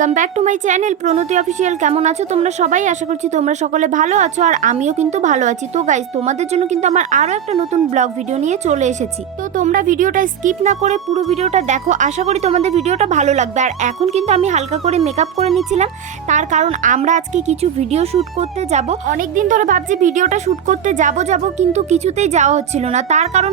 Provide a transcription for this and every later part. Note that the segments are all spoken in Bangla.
Welcome back to my channel Pranati official. কেমন আছো তোমরা সবাই? আশা করছি তোমরা সকলে ভালো আছো, আর আমিও কিন্তু ভালো আছি। তো গাইজ, তোমাদের জন্য কিন্তু আমার আরও একটা নতুন ব্লগ ভিডিও নিয়ে চলে এসেছি। তো তোমরা ভিডিওটা স্কিপ না করে পুরো ভিডিওটা দেখো, আশা করি তোমাদের ভিডিওটা ভালো লাগবে। আর এখন কিন্তু আমি হালকা করে মেকআপ করে নিচ্ছিলাম, তার কারণ আমরা আজকে কিছু ভিডিও শ্যুট করতে যাব। অনেক দিন ধরে ভাবছি ভিডিওটা শ্যুট করতে যাব কিন্তু কিছুতেই যাওয়া হচ্ছিল না, তার কারণ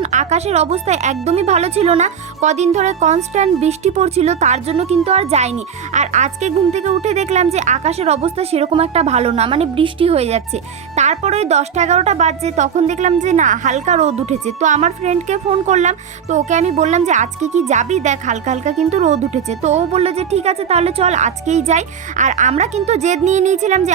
আকাশের অবস্থা একদমই ভালো ছিল না। কদিন ধরে কনস্ট্যান্ট বৃষ্টি পড়ছিল, তার জন্য কিন্তু আর যাইনি। আর আজকে ঘুম থেকে উঠে দেখলাম যে আকাশের অবস্থা সেরকম একটা ভালো না, মানে বৃষ্টি হয়ে যাচ্ছে। তারপরে ওই 10টা-11টা বাজছে, তখন দেখলাম যে না, হালকা রোদ উঠেছে। তো আমার ফ্রেন্ডকে ফোন করলাম, তো ওকে আমি বললাম যে আজকে কি যাবি, দেখ হালকা হালকা কিন্তু রোদ উঠেছে। তো ও বললো যে ঠিক আছে তাহলে চল আজকেই যাই। আর আমরা কিন্তু জেদ নিয়ে নিয়েছিলাম যে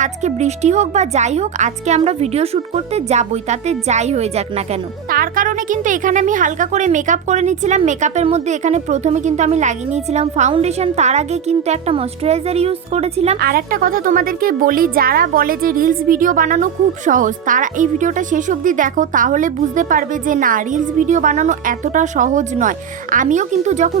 আজকে বৃষ্টি হোক বা যাই হোক, আজকে আমরা ভিডিও শ্যুট করতে যাবই, তাতে যাই হয়ে যাক না কেন। তার কারণে কিন্তু এখানে আমি হালকা করে মেকআপ করে নিচ্ছিলাম। মেকআপের মধ্যে এখানে প্রথমে কিন্তু আমি লাগিয়ে নিয়েছিলাম ফাউন্ডেশন, তার আগে কিন্তু একটা ময়শ্চারাইজার ইউজ করেছিলাম। আর একটা কথা তোমাদেরকে বলি, যারা বলে যে রিলস ভিডিও বানানো খুব সহজ, তারা এই ভিডিওটা শেষ অবধি দেখো, তাহলে বুঝতে পারবে যে না, রিলস ভিডিও বানানো এতটা সহজ নয়। আমিও কিন্তু যখন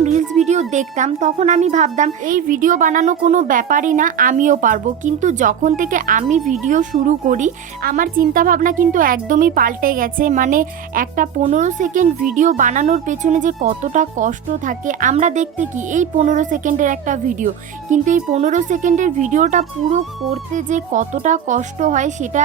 রিলস ভিডিও দেখতাম তখন আমি ভাবতাম এই ভিডিও বানানো কোনো ব্যাপারই না, আমিও পারবো। কিন্তু যখন থেকে আমি ভিডিও শুরু করি, আমার চিন্তা ভাবনা কিন্তু একদমই পাল্টে গেছে। মানে একটা 15 সেকেন্ড ভিডিও বানানোর পেছনে যে কতটা কষ্ট থাকে, আমরা দেখতে কি এই 15 সেকেন্ডের একটা ভিডিও, কিন্তু এই 15 সেকেন্ডের ভিডিওটা পুরো করতে যে কতটা কষ্ট হয়, সেটা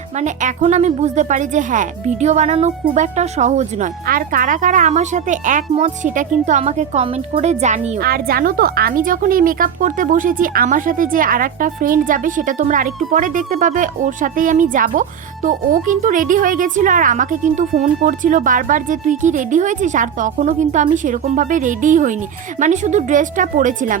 মানে এখন আমি বুঝতে পারি যে হ্যাঁ, ভিডিও বানানো খুব একটা সহজ নয়। আর কারা কারা আমার সাথে একমত সেটা কিন্তু আমাকে কমেন্ট করে জানিও। আর জানো তো, আমি যখন এই মেকআপ করতে বসেছি, আমার সাথে যে আর একটা ফ্রেন্ড যাবে সেটা তোমরা আরেকটু পরে দেখতে পাবে, ওর সাথেই আমি যাব। তো ও কিন্তু রেডি হয়ে গেছিলো, আর আমাকে কিন্তু ফোন করছিল বারবার যে তুই কি রেডি হয়েছিস। আর তখনও কিন্তু আমি সেরকমভাবে রেডিই হইনি, মানে শুধু ড্রেসটা পরেছিলাম।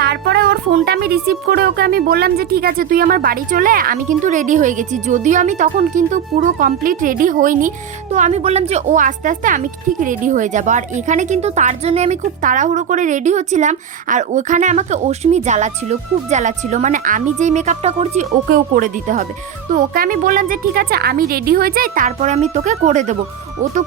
তারপরে ওর ফোনটা আমি রিসিভ করে ওকে আমি বললাম যে ঠিক আছে তুই আমার বাড়ি চলে, আমি কিন্তু রেডি হয়ে গেছি। যদিও আমি তখন কিন্তু পুরো কমপ্লিট রেডি হইনি, তো আমি বললাম যে ও আস্তে আস্তে আমি ঠিক রেডি হয়ে যাব। আর এখানে কিন্তু তার জন্য আমি খুব তাড়াহুড়ো করে রেডি হচ্ছিলাম। আর ওখানে আমাকে অশ্মি জ্বালাচ্ছিল, খুব জ্বালাচ্ছিল, মানে আমি যেই মেকআপটা করছি ওকেও করে দিতে হবে। তো ওকে আমি বললাম যে ঠিক আছে আমি রেডি হয়ে যাই, তারপরে আমি তোকে করে দেবো। ও তো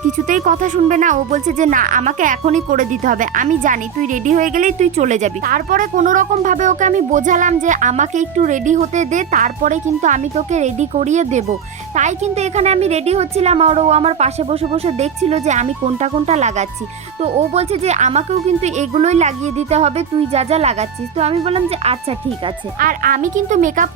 কিছুতেই কথা শুনবে না, ও বলছে যে না, আমাকে এখনই করে দিতে হবে, আমি জানি তুই রেডি হয়ে গেলেই তুই চলে যাবি। তারপরে কোনো রকম ভাবে ওকে আমি বোঝালাম যে আমাকে একটু রেডি হতে দে, তারপরে কিন্তু আমি তোকে রেডি করিয়ে দেব। তাই কিন্তু এখানে আমি রেডি হচ্ছিলাম, আর ও আমার পাশে বসে বসে দেখছিল যে আমি কোনটা কোনটা লাগাচ্ছি। তো ও বলছে যে আমাকেও কিন্তু এগুলোই লাগিয়ে দিতে হবে, তুই যা যা লাগাচ্ছিস। তো আমি বললাম যে আচ্ছা ঠিক আছে। আর আমি কিন্তু মেকআপ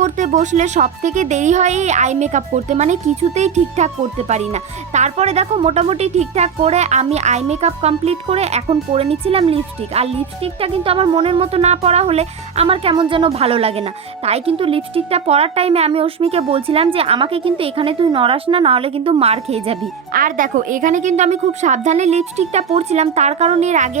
করতে বসলে সব থেকে দেরি হয় এই আই মেকআপ করতে, মানে কিছুতেই ঠিকঠাক করতে পারি না। তারপরে দেখো মোটামুটি ঠিকঠাক করে আমি আই মেকআপ কমপ্লিট করে এখন পরে নিচ্ছিলাম লিপস্টিক। আর লিপস্টিকটা কিন্তু আমার মনের মতো না পরা হলে আমার কেমন যেন ভালো লাগে না। তাই কিন্তু লিপস্টিকটা পরার টাইমে আমি অশ্মিকে বলছিলাম যে আমাকে কিন্তু এখানে তুই নড়াস না, নাহলে কিন্তু মার খেয়ে যাবি। আর দেখো এখানে কিন্তু আমি খুব সাবধানে লিপস্টিকটা পরছিলাম, তার কারণ এর আগে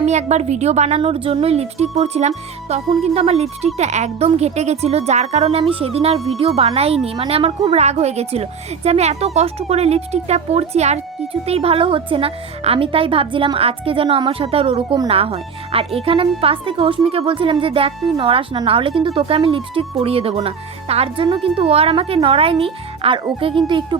আমি একবার ভিডিও বানানোর জন্যই লিপস্টিক পরছিলাম, তখন কিন্তু আমার লিপস্টিকটা একদম ঘেটে গেছিলো, যার কারণে আমি সেদিন আর ভিডিও বানাইনি। মানে আমার খুব রাগ হয়ে গেছিলো যে আমি এত কষ্ট করে লিপস্টিকটা পরছি আর কিছুতেই ভালো হচ্ছে না। আমি তাই ভাবছিলাম আজকে যেন আমার সাথে আর ওরকম না হয়। আর এখানে আমি পাশ থেকে অশ্মিকে বলছিলাম যে দেখ তুই নড়াস না, নাহলে কিন্তু তোকে আমি লিপস্টিক পরিয়ে দেবো না। তার জন্য কিন্তু ও আর আমাকে নড়ায়নি, আর ওকে কিন্তু একটু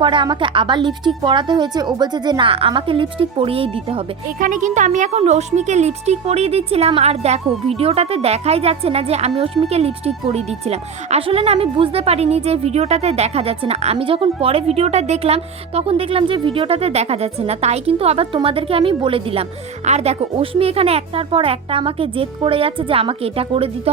পরে আমাকে আবার লিপস্টিক পরাতে হয়েছে। ও বলছে যে না, আমাকে লিপস্টিক পরিয়েই দিতে হবে। এখানে কিন্তু আমি এখন রশ্মিকে লিপস্টিক পরিয়ে দিচ্ছিলাম। আর দেখো ভিডিওটাতে দেখাই যাচ্ছে না যে আমি অশ্মিকে লিপস্টিক পরিয়ে দিচ্ছিলাম। আসলে না, আমি বুঝতে পারিনি যে ভিডিওটাতে দেখা যাচ্ছে না। আমি যখন পরে ভিডিওটা দেখলাম তখন দেখলাম যে ভিডিওটাতে দেখা যাচ্ছে না, তাই কিন্তু আবার তোমাদেরকে আমি বলে দিলাম। আর দেখো অশ্মি এখানে একটার পর একটা আমাকে জেদ করে যাচ্ছে যে আমাকে এটা করে দিতে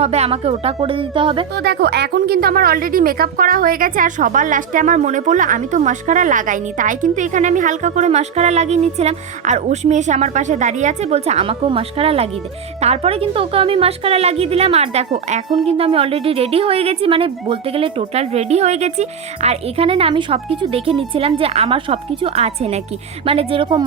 হবে, আমাকে ওটা করে দিতে হবে। তো দেখো এখন কিন্তু আমার অলরেডি মেকআপ করা হয়ে গেছে, আর সবার লাস্টে আমার মনে পড়লো আমি তো মাস্কারা লাগাইনি, তাই কিন্তু এখানে আমি হালকা করে মাস্কারা লাগিয়ে নিচ্ছিলাম। আর অশ্মি এসে আমার পাশে দাঁড়িয়ে আছে, বলছে আমাকেও মাস্কারা লাগিয়ে দে। তারপরে কিন্তু ওকে আমি মাস্কারা লাগিয়ে দিলাম। আর দেখো এখন কিন্তু আমি অলরেডি রেডি হয়ে গেছি, মানে বলতে গেলে টোটাল রেডি হয়ে গেছি। আর এখানে না আমি সব কিছু দেখে নিচ্ছিলাম যে আমার সব কিছু আছে নাকি, মানে যেরকম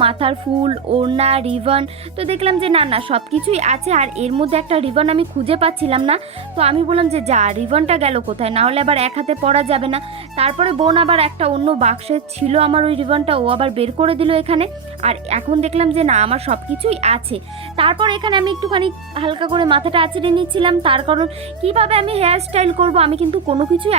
মাথার ফুল, ওড়না, রিবন। তো দেখলাম যে না না, সব কিছুই আছে। আর এর মধ্যে একটা রিবন আমি খুঁজে পাচ্ছিলাম না, তো আমি বললাম যে যা, রিবনটা গেল কোথায়, না হলে আবার এক হাতে পরা যাবে না। তারপরে বোন আবার একটা অন্য বাক্সে ছিল আমার ওই রিবনটা, ও আবার বের করে দিল এখানে। আর এখন দেখলাম যে না, আমার সব কিছুই আছে। তারপর এখানে আমি একটুখানি হালকা করে মাথাটা আঁচড়ে নিচ্ছিলাম, তার কারণ কীভাবে আমি হেয়ার স্টাইল করবো আমি কিন্তু কোনো কিছুই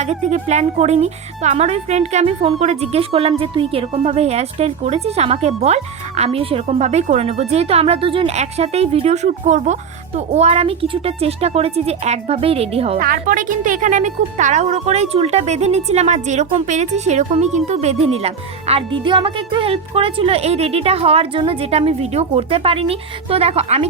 আগের থেকে প্ল্যান করিনি। তো আমার ওই ফ্রেন্ডকে আমি ফোন করে জিজ্ঞেস করলাম যে তুই কীরকমভাবে হেয়ার স্টাইল করেছিস আমাকে বল, আমিও সেরকমভাবেই করে নেবো, যেহেতু আমরা দুজন একসাথেই ভিডিও শ্যুট করব। তো ও আর আমি কিছুটা চেষ্টা করেছি যে একভাবেই রেডি হওয়া। তারপরে কিন্তু এখানে আমি খুব তাড়াহুড়ো করেই চুলটা বেঁধে নিচ্ছিলাম, আর যেরকম পেরেছি সেরকমই কিন্তু বেঁধে নিলাম। আর দিদিও আমাকে একটু হেল্প করেছিল এই রেডিটা হওয়ার জন্য, যেটা আমি ভিডিও করতে পারিনি। তো দেখো আমি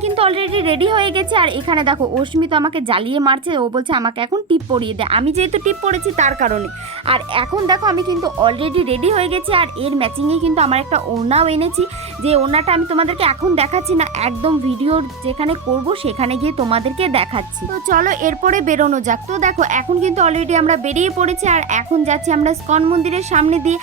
কিন্তু অলরেডি রেডি হয়ে গেছি। আর এখানে দেখো অস্মি তো আমাকে জ্বালিয়ে মারছে, ও বলছে আমাকে এখন টিপ পরিয়ে দে, আমি যেহেতু টিপ পরেছি তার কারণে। আর এখন দেখো আমি কিন্তু অলরেডি রেডি হয়ে গেছি, আর এর ম্যাচিংয়ে কিন্তু আমার একটা ওড়নাও এনেছি, যে ওড়নাটা আমি তোমাদেরকে এখন দেখাচ্ছি না, একদম ভিডিওর যেখানে করব সেখানে গিয়ে তোমাদেরকে দেখাচ্ছি। তো চলো এরপরে বেরোনো যাক। তো দেখো এখন কিন্তু অলরেডি আমরা বেরিয়ে পড়েছি, আর এখন যাচ্ছি আমরা ইস্কন মন্দিরের সামনে দিয়ে।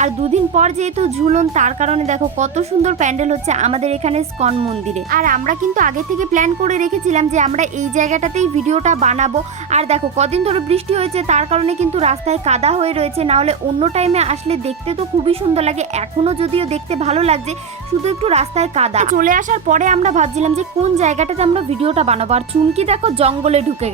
আর দুদিন পর যেহেতু ঝুলন, তার কারণে দেখো কত সুন্দর প্যান্ডেল হচ্ছে আমাদের এখানে ইস্কন মন্দিরে। আর আমরা কিন্তু আগে থেকে প্ল্যান করে রেখেছিলাম যে আমরা এই জায়গাটাতেই ভিডিওটা বানাবো। আর দেখো কদিন ধরে বৃষ্টি হয়েছে, তার কারণে কিন্তু রাস্তায় কাদা হয়ে রয়েছে, না হলে অন্য টাইমে আসলে দেখতে তো খুবই সুন্দর লাগে, এখনো যদিও দেখতে ভালো লাগছে, শুধু একটু রাস্তায় কাদা। চলে আসার পরে আমরা ভাবছিলাম যে কোন জায়গাটাতে আমরা ভিডিওটা বানাবো, আর চুমকি দেখো জঙ্গলে ঢুকে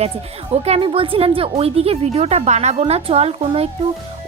গেছে। ওকে আমি বলছিলাম যে ওইদিকে ভিডিওটা বানাবো না, চল কোনো একটু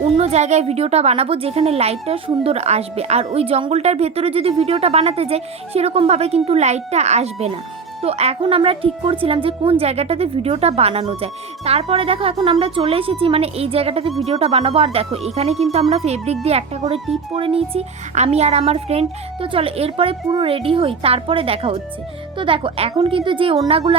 অন্য জায়গায় ভিডিওটা বানাবো যেখানে লাইটটা সুন্দর আসবে। আর ওই জঙ্গলটার ভেতরে যদি ভিডিওটা বানাতে যাই সেরকমভাবে কিন্তু লাইটটা আসবে না। তো এখন আমরা ঠিক করছিলাম যে কোন জায়গাটাতে ভিডিওটা বানানো যায়। তারপরে দেখো এখন আমরা চলে এসেছি, মানে এই জায়গাটাতে ভিডিওটা বানাবো। আর দেখো এখানে কিন্তু আমরা ফেব্রিক দিয়ে একটা করে টিপ পরে নিয়েছি, আমি আর আমার ফ্রেন্ড। তো চলো এরপরে পুরো রেডি হই, তারপরে দেখা হচ্ছে। তো দেখো এখন কিন্তু যে ওড়নাগুলো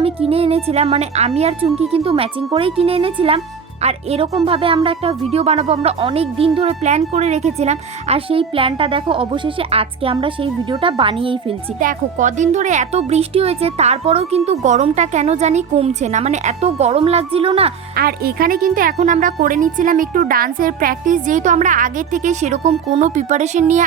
আমি কিনে এনেছিলাম, মানে আমি আর চুমকি কিন্তু ম্যাচিং করেই কিনে এনেছিলাম। আর এরকমভাবে আমরা একটা ভিডিও বানাবো, আমরা অনেক দিন ধরে প্ল্যান করে রেখেছিলাম। আর সেই প্ল্যানটা দেখো অবশেষে আজকে আমরা সেই ভিডিওটা বানিয়েই ফেলছি। দেখো কদিন ধরে এত বৃষ্টি হয়েছে, তারপরেও কিন্তু গরমটা কেন জানি কমছে না, মানে এত গরম লাগছিল না। আর এখানে কিন্তু এখন আমরা করে নিচ্ছিলাম একটু ডান্সের প্র্যাকটিস, যেহেতু আমরা আগে থেকে সেরকম কোনো প্রিপারেশন নিয়ে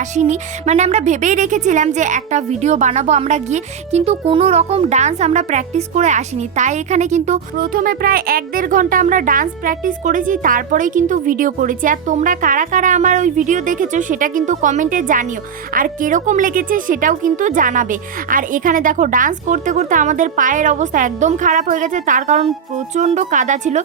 আসিনি, মানে আমরা ভেবেই রেখেছিলাম যে একটা ভিডিও বানাবো আমরা গিয়ে, কিন্তু কোনো রকম ডান্স আমরা প্র্যাকটিস করে আসিনি। তাই এখানে কিন্তু প্রথমে প্রায় 1-1.5 ঘন্টা আমরা ডান্স প্র্যাকটিস করেছি, তারপরেই কিন্তু ভিডিও করেছি। আর তোমরা কারা কারা আমার ওই ভিডিও দেখেছো সেটা কিন্তু কমেন্টে জানিও, আর কিরকম লেগেছে সেটাও কিন্তু জানাবে। আর এখানে দেখো ডান্স করতে করতে আমাদের পায়ের অবস্থা একদম খারাপ হয়ে গেছে, তার কারণ প্রচণ্ড কাদা ছিল।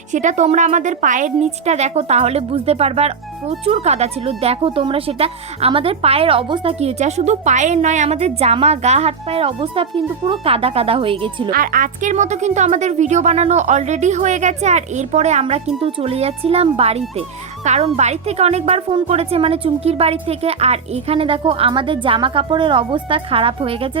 সেটা তোমরা আমাদের পায়ের নিচটা দেখো তাহলে বুঝতে পারবে, আর প্রচুর কাদা ছিল। দেখো তোমরা সেটা আমাদের পায়ের অবস্থা কি হচ্ছে, আর শুধু পায়ের নয় আমাদের জামা গা হাত পায়ের অবস্থা কিন্তু পুরো কাদা কাদা হয়ে গেছিল। আর আজকের মতো কিন্তু আমাদের ভিডিও বানানো অলরেডি হয়ে গেছে। আর এরপরে আমরা কিন্তু চলে যাচ্ছিলাম বাড়িতে, কারণ বাড়ি থেকে অনেকবার ফোন করেছে, মানে চুমকির বাড়ি থেকে। আর এখানে দেখো আমাদের জামা কাপড়ের অবস্থা খারাপ হয়ে গেছে,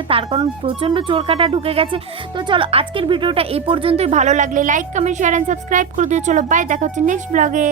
তার কারণ প্রচণ্ড চোরকাটা ঢুকে গেছে। তো চলো আজকের ভিডিওটা এই পর্যন্তই। ভালো লাগলে like comment share and subscribe করে দিও। চলো বাই, দেখা হচ্ছে নেক্সট ব্লগে।